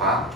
봐봐.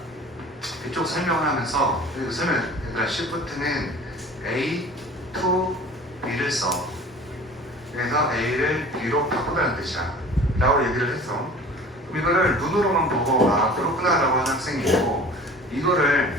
이쪽 설명을 하면서 얘들아 Shift는 A to B를 써. 그래서 A를 B로 바꾸다는 뜻이야 라고 얘기를 했어. 그럼 이거를 눈으로만 보고 아 그렇구나 라고 하는 학생이 있고, 이거를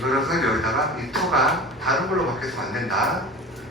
선생님이 여기다가 이 to가 다른 걸로 바뀌어서는 안 된다.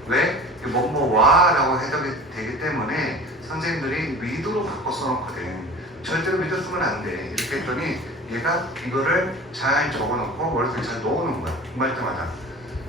왜? 뭐와 라고 해석이 되기 때문에 선생님들이 with로 바꿔 써놓거든. 절대로 with 쓰면 안 돼. 이렇게 했더니 얘가 이거를 잘 적어놓고 머릿속에 잘 넣어놓은 거야. 공부할 때마다.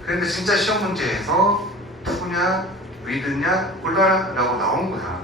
그런데 진짜 시험 문제에서 to냐 with냐 골라라 라고 나온 거야.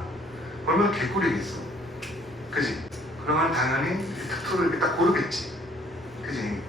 그러면 개꿀이겠어. 그지? 그러면 당연히 to를 이렇게 딱 고르겠지. 그지?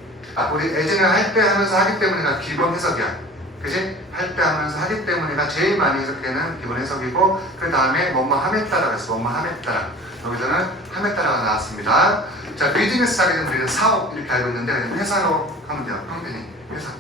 우리 예전에 할 때 하면서 하기 때문에가 기본 해석이야. 그지? 할 때 하면서 하기 때문에가 제일 많이 해석되는 기본 해석이고, 그 다음에 뭐뭐 함에 따라 그랬어. 뭐뭐 함에 따라. 여기서는 함에 따라가 나왔습니다. 자, 비즈니스 하게 되면 우리는 사업 이렇게 알고 있는데 그냥 회사로 하면 돼요. 평균이 회사.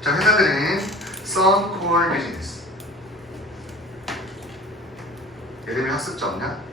자, 회사들은 Sun Core Business. 예림이 학습자 없냐?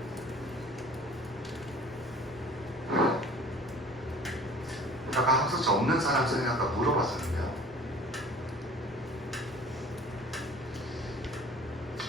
아까 학습자 없는 사람 선생님 아까 물어봤었는데요.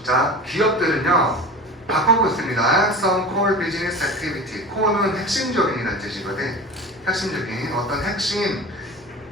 자, 기업들은요 바꾸고 있습니다. Some core business activity. core는 핵심적인이라는 뜻이거든. 핵심적인 어떤 핵심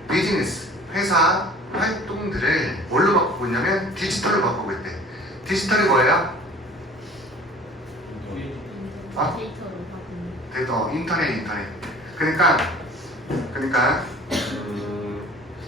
비즈니스, 회사 활동들을 뭘로 바꾸고 있냐면 디지털로 바꾸고 있대. 디지털이 뭐예요? 데이터, 인터넷. 그러니까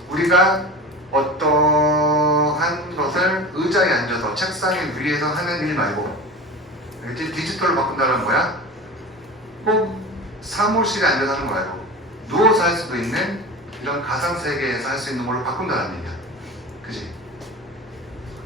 우리가 어떠한 것을 의자에 앉아서 책상에 위에서 하는 일 말고 디지털로 바꾼다는 거야. 꼭 사무실에 앉아서 하는 거 말고 누워서 할 수도 있는 이런 가상세계에서 할 수 있는 걸로 바꾼다는 얘기야. 그지?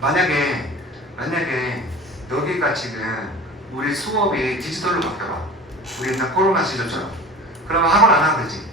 만약에 여기가 지금 우리 수업이 디지털로 바뀌어봐. 우리 옛날 코로나 시절처럼. 그러면 학원 안 하면 되지.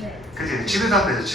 네. 그지? 집에서 하면 되죠.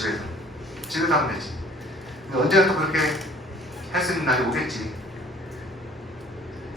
집에서 하면 되지. 근데 언제나 또 그렇게 할 수 있는 날이 오겠지.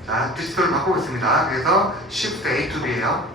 자, 디지털을 바꾸고 있습니다. 그래서 Shift A to B예요.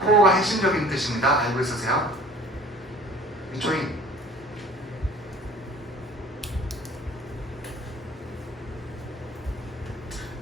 코어가 핵심적인 뜻입니다. 알고 있으세요? 조인.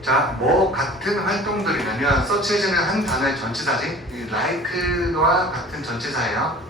자, 뭐 같은 활동들이냐면 서치 에이전은 한 단어의 전치사지. 이 like와 같은 전치사예요.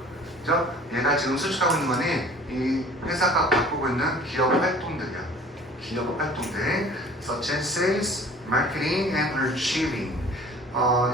그죠? 얘가 지금 수축하고 있는 거니 이 회사가 바꾸고 있는 기업 활동들이야. 기업 활동들. such as sales, marketing, and achieving.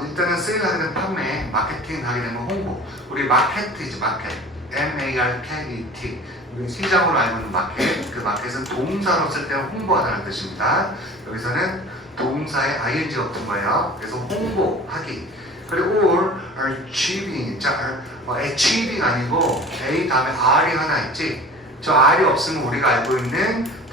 일단은 세일 하게 되면 판매, 마케팅 하게 되면 홍보. 우리 마케트이지, 마켓. M-A-R-K-E-T. 우리 시장으로 알고 있는 마켓. 그 마켓은 동사로 쓸 때는 홍보하다는 뜻입니다. 여기서는 동사에 ing가 붙은 거예요. 그래서 홍보하기. 그리고 or achieving. 자, achieving 아니고 A 다음에 R이 하나 있지. 저 R이 없으면 우리가 알고 있는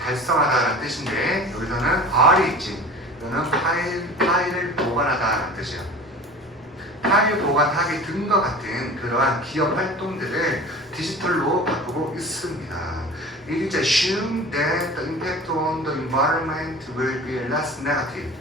달성하다라는 뜻인데 여기서는 R이 있지. 이거는 파일을 보관하다라는 뜻이야. 파일 보관하기 등과 같은 그러한 기업 활동들을 디지털로 바꾸고 있습니다. It is assumed that the impact on the environment will be less negative.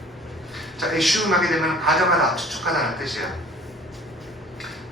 자, assume 하게 되면 가정하다, 추측하다는 뜻이야.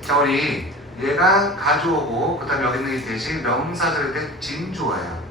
자, 우리 얘가 가져오고 그 다음에 여기 있는 이 대신 명사절 때 진주어예요.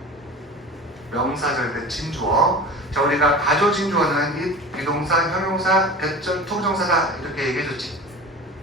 명사절 때 진주어. 자, 우리가 가져진주어는 이 비동사, 형용사, 대절, 투부정사다 이렇게 얘기해줬지.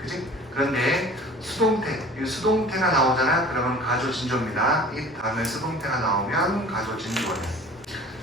그치? 그런데 수동태, 이 수동태가 나오잖아. 그러면 가져진주어입니다. 이 다음에 수동태가 나오면 가져진주어예요.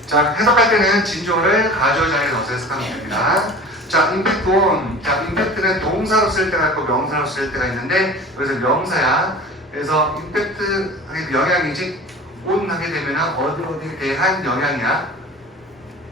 자, 해석할 때는 진주어를 가져 자리에 넣어서 해석하면 됩니다. 자, 임팩트 온. 자, 임팩트는 동사로 쓸 때가 있고 명사로 쓸 때가 있는데 여기서 명사야. 그래서 임팩트 영향이지. 온 하게 되면 어디에 대한 영향이야?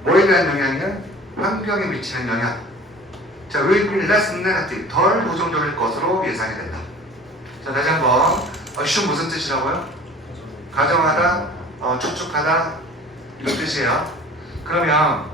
뭐에 대한 영향이야? 환경에 미치는 영향. 자, will be less negative. 덜 부정적일 것으로 예상이 된다. 자, 다시 한번. assume 무슨 뜻이라고요? 가정하다, 추측하다 이런 뜻이에요. 그러면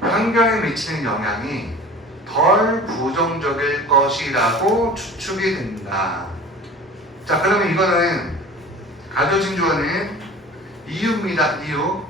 환경에 미치는 영향이 덜 부정적일 것이라고 추측이 된다. 자, 그러면 이거는 가져진 주어는 이유입니다. 이유.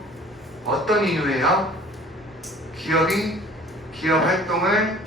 어떤 이유예요? 기업이 기업 활동을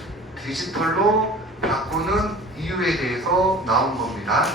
디지털로 바꾸는 이유. 이유에 대해서 나온 겁니다.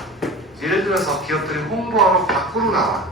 예를 들어서 기업들이 홍보하러 밖으로 나와.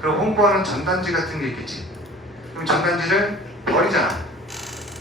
그럼 홍보하는 전단지 같은 게 있겠지. 그럼 전단지를 버리잖아.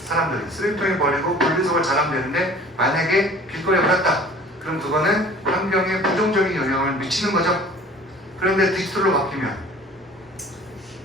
사람들이 쓰레기통에 버리고 분리수거를 잘하면 되는데 만약에 길거리에 버렸다. 그럼 그거는 환경에 부정적인 영향을 미치는 거죠. 그런데 디지털로 바뀌면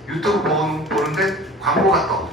유튜브 보는데 광고가 떠.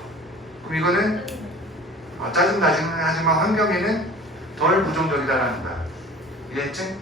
그럼 이거는 짜증나지는 하지만 환경에는 덜 부정적이다라는 거야. 이해했지?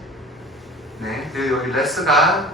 네, 여기 레스가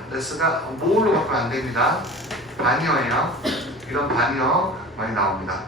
뭘로 바꾸면 안 됩니다. 바니어예요. 이런 바니어 많이 나옵니다.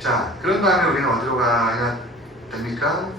자, 그런 다음에 우리는 어디로 가야 됩니까?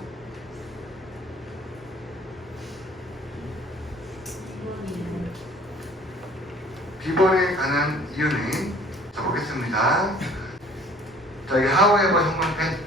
비번에 가는 이유는 자 보겠습니다. 자, 이게 however 형광펜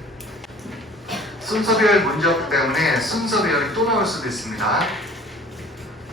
순서 배열 문제였기 때문에 순서 배열이 또 나올 수도 있습니다.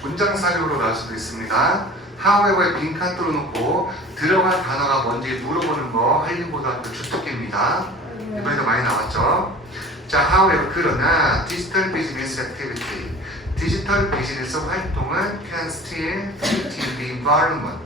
문장 사료로 나올 수도 있습니다. however에 빈칸 뚫어놓고 들어갈 단어가 뭔지 물어보는 거 한림고등학교 주특기입니다. 이번에도 많이 나왔죠. 자, however 그러나 디지털 비즈니스 액티비티 디지털 비즈니스 활동은 can still fit in the environment.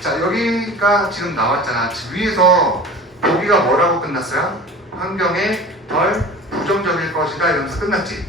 자, 여기가 지금 나왔잖아. 위에서 보기가 뭐라고 끝났어요? 환경에 덜 부정적일 것이다 이러면서 끝났지.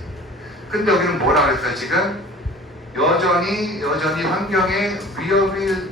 근데 여기는 뭐라고 했어요? 지금 여전히 환경에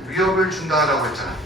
위협을 준다라고 했잖아.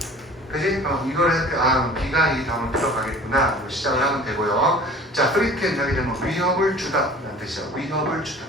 그지? 이걸 할 때 B가 이 다음으로 들어가겠구나. 시작을 하면 되고요. 자, 프리텐 여기 되면 위협을 주다 라는 뜻이야. 위협을 주다.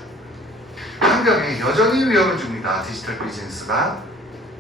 환경에 여전히 위협을 줍니다. 디지털 비즈니스가.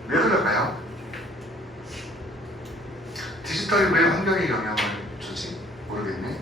왜 그럴까요? 디지털이 왜 환경에 영향을 주지? 모르겠네.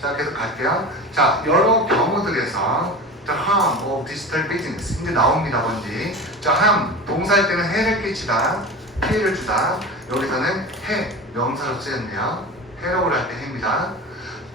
자, 계속 갈게요. 자, 여러 경우들에서 the harm of digital business 이제 나옵니다. 뭔지. 자, harm 동사일 때는 해를 끼치다, 피해를 주다. 여기서는 해 명사로 쓰였네요. 해로울 할 때 해입니다.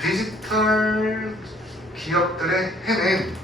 디지털 기업들의 해는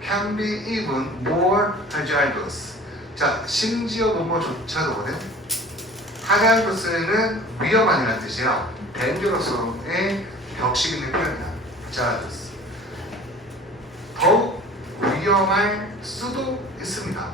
can be even more hazardous. 자, 심지어 뭐뭐조차도거든. hazardous는 위험한이라는 뜻이에요. dangerous의 격식 있는 표현이야. hazardous. 더욱 위험할 수도 있습니다.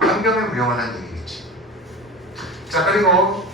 환경에 위험하다는 얘기겠지. 자, 그리고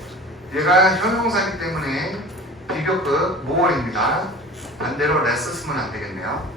얘가 형용사이기 때문에 비교급 more입니다. 반대로 less 쓰면 안 되겠네요.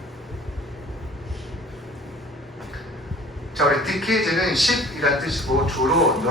자, 우리 decade는 10이라는 뜻이고 주로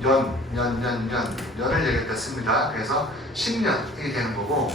년을 얘기했다 씁니다. 그래서 10년이 되는 거고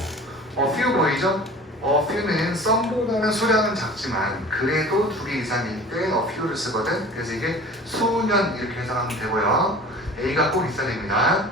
few 보이죠? few는 some보다는 수량은 작지만 그래도 2개 이상일 때 few를 쓰거든. 그래서 이게 수년 이렇게 해석하면 되고요. A가 꼭 있어야 됩니다.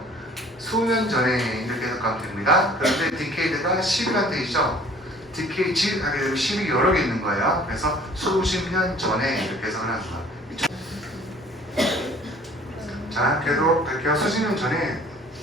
수년 전에 이렇게 해석하면 됩니다. 그런데 decade가 10이라는 뜻이죠. decade 하게 되면 10이 여러 개 있는 거예요. 그래서 수십 년 전에 이렇게 해석을 하는 거예요. 자, 계속 갈게요. 수십 년 전에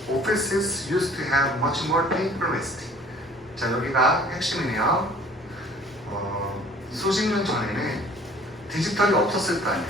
offices used to have much more paper waste. 자, 여기가 핵심이네요. 수십 년 전에는 디지털이 없었을 거 아니야.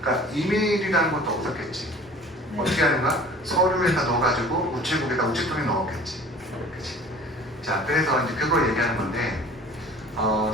그러니까 이메일이라는 것도 없었겠지. 어떻게 하는 거야? 서류에다 넣어가지고 우체국에다 우체통에 넣었겠지. 그치? 자, 그래서 이제 그걸 얘기하는 건데,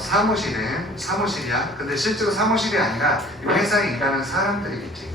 사무실은 사무실이야. 근데 실제로 사무실이 아니라 회사에 일하는 사람들이겠지.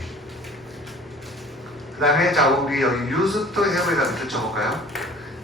그 다음에 자, 우리 여기 used to have에다 밑줄 쳐볼까요?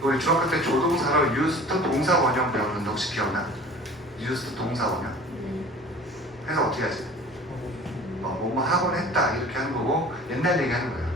우리 중학교 때 조동사로 used to 동사 원형 배우는데 혹시 기억나? used to 동사 원형. 그래서 어떻게 하지? 뭐뭐 하곤 했다 이렇게 하는 거고 옛날 얘기 하는 거야.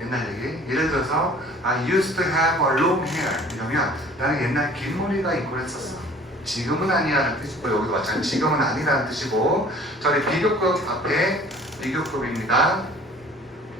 옛날 얘기. 예를 들어서 I used to have a long hair 이러면 나는 옛날 긴 머리가 있고 했었어. 지금은 아니야라는 뜻이고 여기도 마찬가지 지금은 아니라는 뜻이고 저희 비교급 앞에 비교급입니다.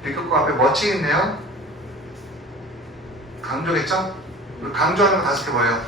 비교급 앞에 뭐치 있네요? 강조겠죠? 강조하는 거 5개 뭐예요?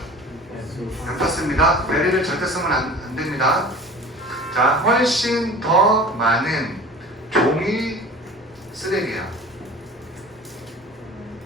엠파스입니다. very를 절대 쓰면 안 됩니다. 자, 훨씬 더 많은 종이 쓰레기야.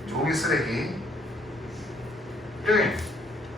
종이 쓰레기를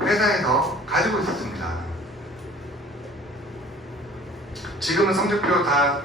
회사에서 가지고 있었습니다. 지금은 성적표 다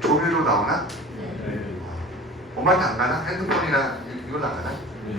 종이로 나오나? 엄마한테 안 가나? 핸드폰이나 이걸로 안 가나?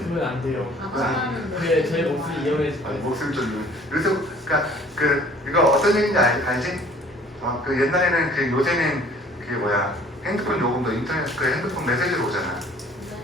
그건 안 돼요. 아까는 네, 저희 목소리 이용해서. 아니, 목소리 좀 그래서 그러니까 이거 어떤 얘기인지 알지? 그 옛날에는 그 요새는 그게 뭐야 핸드폰 요금도 인터넷 그 핸드폰 메시지로 오잖아.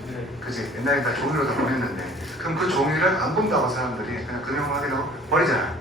네. 그지? 옛날에 다 종이로 다 보냈는데 그럼 그 종이를 안 본다고 사람들이 그냥 금융화기로 버리잖아.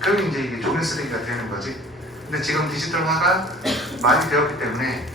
그럼 이제 이게 종이 쓰레기가 되는 거지. 근데 지금 디지털화가 많이 되었기 때문에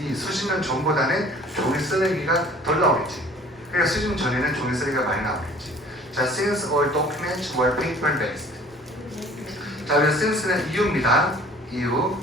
이 수십 년 전보다는 종이 쓰레기가 덜 나오겠지. 그러니까 수십 년 전에는 종이 쓰레기가 많이 나오겠지. 자, since all documents were paper based. 자, 그래서 since는 이유입니다. 이유.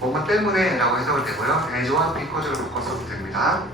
뭐뭐 때문에 라고 해석을 되고요. as와 because로 바꿔서도 됩니다.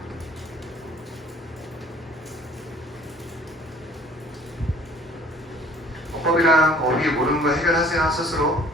어법이랑 어휘 모르는 거 해결하세요 스스로.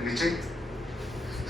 알겠지?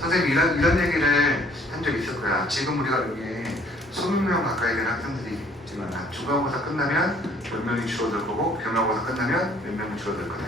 선생님이 이런 얘기를 한 적이 있을 거야. 지금 우리가 여기에 20명 가까이 되는 학생들이 있지만 중간고사 끝나면 몇 명이 줄어들 거고 교명고사 끝나면 몇 명이 줄어들 거다.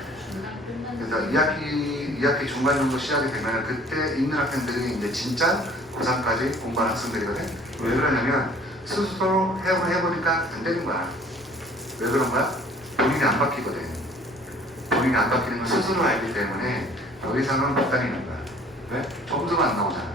그래서 2학기 중간 정도 시작이 되면 그때 있는 학생들이 이제 진짜 고3까지 공부하는 학생들이거든. 왜 그러냐면 스스로 해보니까 안 되는 거야. 왜 그런 거야? 본인이 안 바뀌거든. 본인이 안 바뀌는 걸 스스로 알기 때문에 더 이상은 못 다니는 거야. 왜? 점수가 안 나오잖아.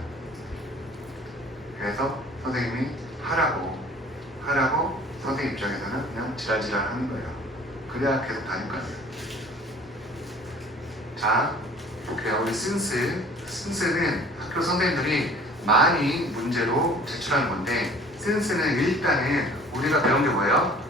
그래서 선생님이 하라고 선생님 입장에서는 그냥 지랄지랄 하는 거예요. 그래야 계속 다닐 거예요. 자, 볼게요. 우리 since는 학교 선생님들이 많이 문제로 제출하는 건데 since는 일단은 우리가 배운 게 뭐예요?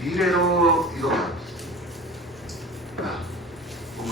이래로 이거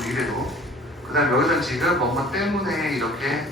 이래로 그 다음에 여기서 지금 때문에 이렇게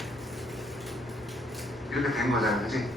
된 거잖아요. 그치?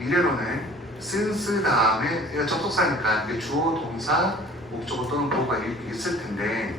이래로는 since 다음에 접속사니까 이게 주어, 동사, 목적어 또는 보호가 있을 텐데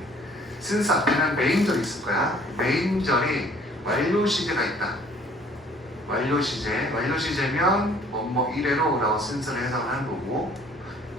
since 앞에는 메인절이 있을 거야. 메인절이 완료 시제가 있다. 완료 시제면 이래로 라고 since를 해석을 하는 거고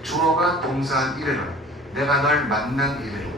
주어가 동사한 이래로 내가 널 만난 이래로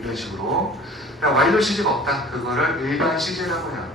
이런 식으로. 그러니까 완료 시제가 없다. 그거를 일반 시제라고 해요.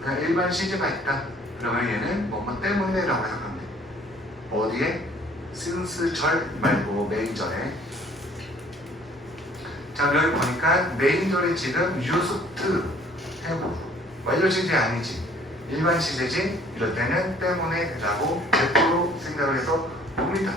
그냥 일반 시제가 있다. 그러면 얘는 때문에 라고 해석하면 돼. 어디에? since 절 말고 메인절에. 자, 여기 보니까 메인절이 지금 used to have 완료 시제 아니지. 일반 시제지. 이럴 때는 때문에 라고 100% 생각을 해서 봅니다.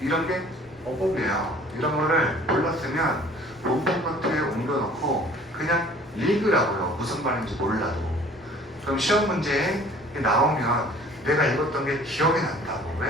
이런 게 어법이에요. 이런 거를 몰랐으면 본문 노트에 옮겨놓고 그냥 읽으라고요. 무슨 말인지 몰라도. 그럼 시험 문제에 나오면 내가 읽었던 게 기억이 난다고. 왜?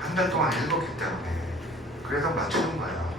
한 달 동안 읽었기 때문에. 그래서 맞추는 거야.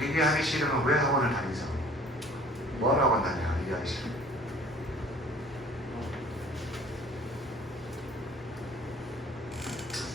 얘기하기 싫으면 왜 학원을 다니죠? 뭐하러 학원 다녀? 얘기하기 싫으면.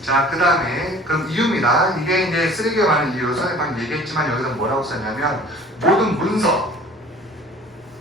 자, 그 다음에 그럼 이유입니다. 이게 이제 쓰레기가 많은 이유. 선생님 방금 얘기했지만 여기서 뭐라고 썼냐면 모든 문서,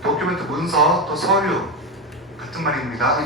도큐멘트 문서, 또 서류 같은 말입니다. 이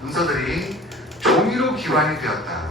문서들이 종이로 기반이 되었다.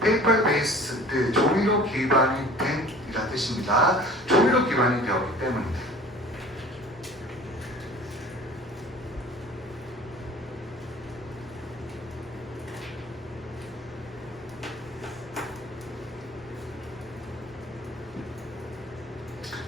페이퍼 베이스드, 종이로 기반이 된 이란 뜻입니다. 종이로 기반이 되었기 때문입니다.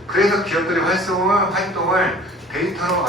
그래서 기업들이 활동을 데이터로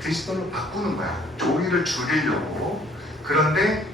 디지털로 바꾸는 거야. 종이를 줄이려고. 그런데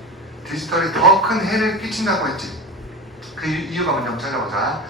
디지털이 더 큰 해를 끼친다고 했지. 그 이유가 뭔지 한번 찾아보자.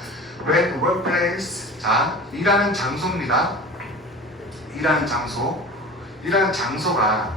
When workplace, 자, 일하는 장소입니다. 일하는 장소가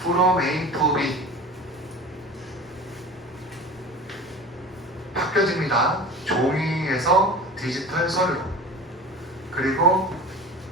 from A to B 바뀌어집니다. 종이에서 디지털 서류로. 그리고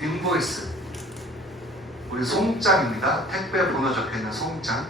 인보이스, 우리 송장입니다. 택배 번호 적혀있는 송장,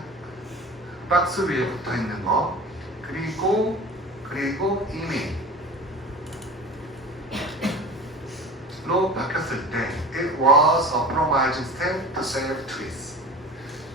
박스 위에 붙어있는 거. 그리고 이메일로 바뀌었을 때 It was a promising step to save trees.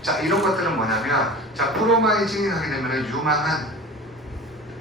자, 이런 것들은 뭐냐면, 자, 프로마이징 하게 되면 유망한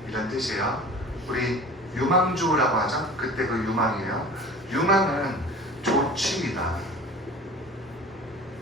이런 뜻이에요. 우리 유망주라고 하죠. 그때 그 유망이에요. 유망은 조치이다.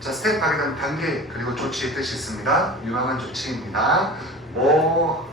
자, 스텝 하게 되면 단계 그리고 조치의 뜻이 있습니다. 유망한 조치입니다. 뭐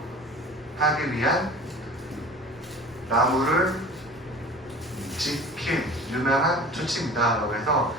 하기 위한 나무를 지킨 유명한 조치입니다. 라고 해서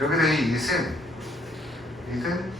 여기 되는 it은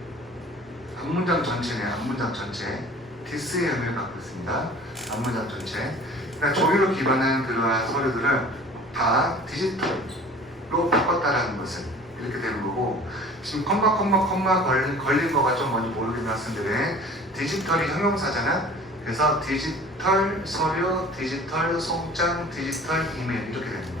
앞문장 전체네요. 앞문장 전체. this의 의미를 갖고 있습니다. 앞문장 전체. 그러니까 종이로 기반한 그러한 서류들을 다 디지털로 바꿨다라는 것은 이렇게 되는 거고, 지금 컴마 걸린 거가 좀 뭔지 모르긴 말씀드린 디지털이 형용사잖아. 그래서 디지털 서류, 디지털 송장, 디지털 이메일 이렇게 되는 거예요.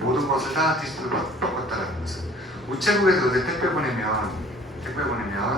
모든 것을 다 디지털로 바꿨다라는 것은 우체국에서 택배 보내면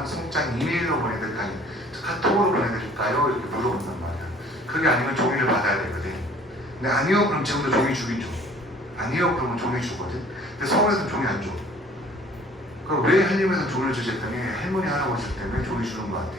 송장 이메일로 보내드릴까요? 카톡으로 보내드릴까요? 이렇게 물어본단 말이야. 그게 아니면 종이를 받아야 되거든. 근데 아니요 그럼 지금도 종이 주긴 줘. 아니요 그러면 종이 주거든. 근데 서울에서는 종이 안 줘. 그럼 왜 한림에서는 종이를 주지 했더니 할머니 할아버지 때문에 종이 주는 것 같아.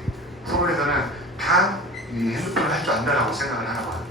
서울에서는 다 이 핸드폰을 할 줄 안다라고 생각을 하나 봐.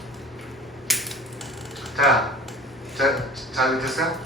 잘 됐어요?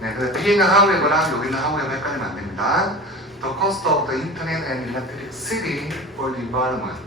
네, 근데 P는 however랑 여기는 however 헷갈리면 안 됩니다. The cost of the internet and electricity for the environment.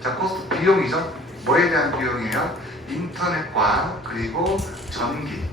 자, cost 비용이죠. 뭐에 대한 비용이에요? 인터넷과 그리고 전기.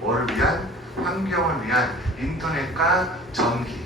뭐를 위한? 환경을 위한 인터넷과 전기.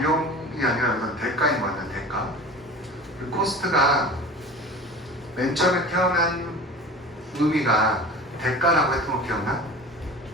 비용이 아니라 이건 대가인 것 같아요. 대가. 그 코스트가 맨 처음에 태어난 의미가 대가라고 했던 거 기억나?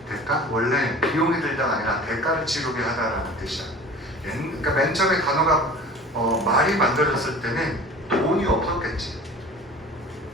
대가? 원래 비용이 들다가 아니라 대가를 치르게 하다라는 뜻이야. 그러니까 맨 처음에 단어가 말이 만들어졌을 때는 돈이 없었겠지.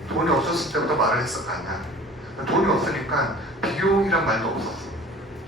돈이 없었을 때부터 말을 했을 거 아니야. 돈이 없으니까 비용이란 말도 없었어.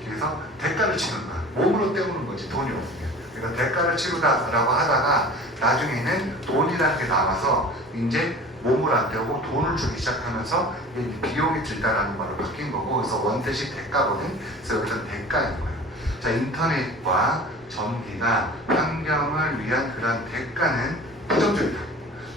그래서 대가를 치는 거야. 몸으로 때우는 거지. 돈이 없으면. 그러니까 대가를 치르다라고 하다가 나중에는 돈이라는 게 나와서 이제 몸을 안 때우고 돈을 주기 시작하면서 비용이 들다라는 말로 바뀐 거고, 그래서 원뜻이 대가거든. 그래서 여기서 대가인 거예요. 자, 인터넷과 전기가 환경을 위한 그런 대가는 부정적이다.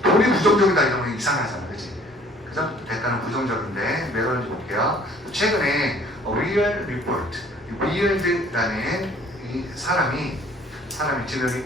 돈이 부정적이다 이러면 이상하잖아, 그렇지? 그죠? 대가는 부정적인데 왜 그런지 볼게요. 최근에 Real Report, Weird라는 이 사람이 지금 여기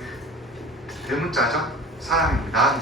대문자죠? 사람입니다. 이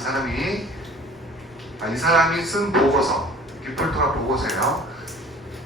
사람이 쓴 보고서, 디폴트가 보고서예요.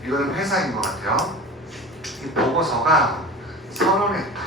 이거는 회사인 것 같아요. 이 보고서가 선언했다.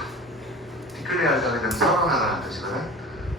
디클레어하게 되면 선언하다는 뜻이거든.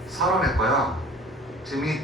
선언했고요. 지금 이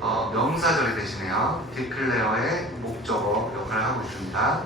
명사절이 되시네요. 디클레어의 목적어 역할을 하고 있습니다.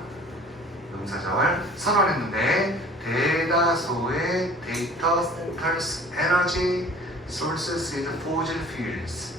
명사절. 선언했는데 대다수의 데이터 센터스 에너지 sources is fossil fuels.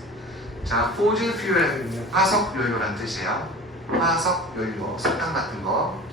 자, fossil fuel 화석 연료란 뜻이에요. 화석 연료, 석탄 같은 거.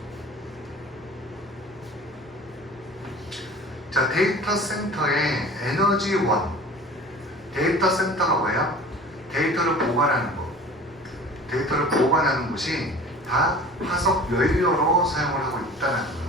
자, 데이터 센터의 에너지원. 데이터 센터가 뭐예요? 데이터를 보관하는 거. 데이터를 보관하는 곳이 다 화석 연료로 사용을 하고 있다는 거예요.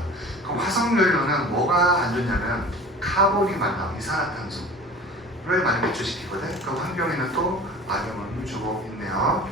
그럼 화석 연료는 뭐가 안 좋냐면 카본이 많아, 이산화탄소를 많이 배출시키거든. 그럼 환경에는 또 악영향을 주고 있네요.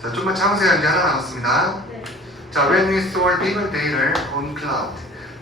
자, 좀만 참으세요. 이제 하나 남았습니다. 네. 자, when we store bigger data on cloud.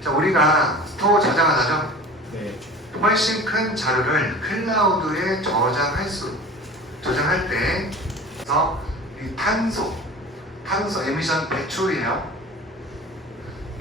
자, 우리가 스토어 저장하다죠? 네. 훨씬 큰 자료를 클라우드에 저장할 때, 그래서 이 탄소 에미션 배출이에요.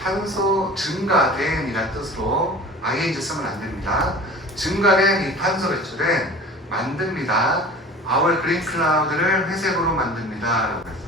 탄소 증가된이라는 뜻으로 ing 쓰면 안 됩니다. 증가된 이 탄소 배출은 만듭니다. Our green cloud를 회색으로 만듭니다. 라고 해서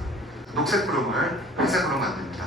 녹색 구름을 회색으로 만듭니다.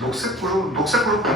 녹색 구름 본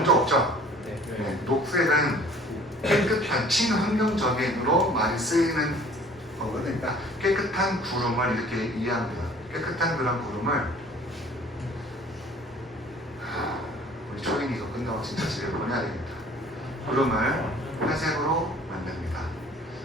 적 없죠? 네. 네, 녹색은 깨끗한 친환경적인으로 많이 쓰이는 거거든요. 그러니까 깨끗한 구름을 이렇게 이해합니다. 깨끗한 그런 구름을 우리 초인이 이거 끝나고 진짜 집에 보내야 되겠다. 구름을 회색으로 만듭니다.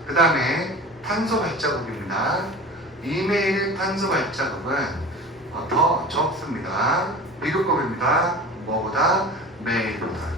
그 다음에 탄소 발자국입니다. 이메일 탄소 발자국은 더 적습니다. 비교급입니다. 뭐보다? 메일보다.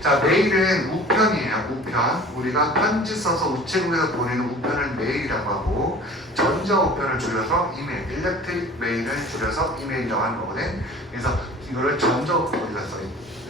자, 메일은 우편이에요. 우편. 우리가 편지 써서 우체국에서 보내는 우편을 메일이라고 하고, 전자 우편을 줄여서 이메일, 일렉트릭 메일을 줄여서 이메일이라고 하는 거거든. 그래서 이거를 전자 우편 어디다 써요?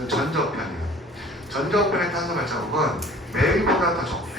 전자 우편이에요. 전자 우편의 탄소 발자국은 메일보다 더 적대.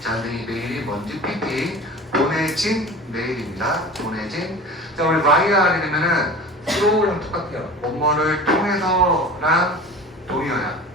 자, 이 메일이 뭔지 PP, 보내진 메일입니다. 보내진. 자, 우리 vire이 되면은 flow랑 똑같아요. 뭐뭐를 통해서랑 동의어야.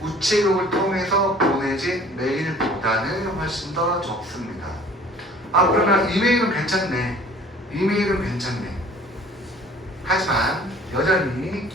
우체국을 통해서 보내진 메일보다는 훨씬 더 적습니다. 아, 그러면 이메일은 괜찮네. 이메일은 괜찮네. 하지만 여전히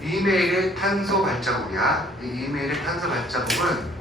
이메일의 탄소 발자국이야. 이 이메일의 탄소 발자국은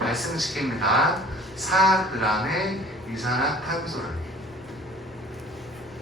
발생시킵니다. 4g의 이산화탄소를.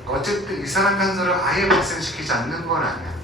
어쨌든 이산화탄소를 아예 발생시키지 않는 건 아니야.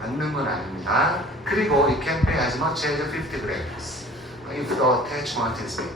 않는 건 아닙니다. 그리고 it can be as much as 50 grams if the attachment is big.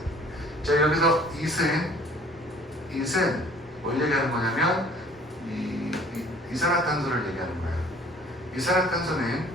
자, 여기서 it은 뭘 얘기하는 거냐면 이산화탄소를 얘기하는 거예요. 이산화탄소는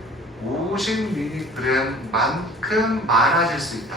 50mg만큼 많아질 수 있다.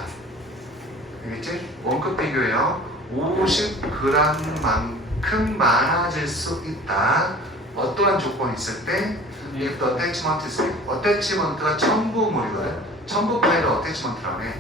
알겠지? 원급 비교예요. 50g만큼 많아질 수 있다. 어떠한 조건이 있을 때? If the attachment is big. 어태치먼트가 첨부물이거든. 첨부 파일을 어태치먼트라고 해.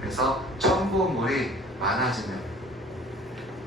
그래서 첨부물이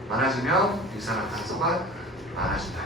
많아지면 이산화탄소가 많아진다.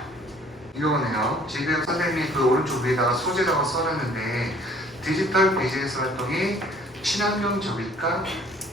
이거는요, 지금 선생님이 그 오른쪽 위에다가 소재라고 써놨는데 디지털 비즈니스 활동이 친환경적일까?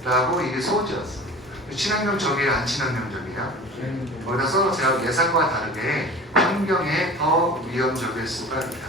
라고 이게 소재였어. 친환경적이야, 안 친환경적이야? 거기다 써놓으세요. 예상과 다르게 환경에 더 위험적일 수가 있다.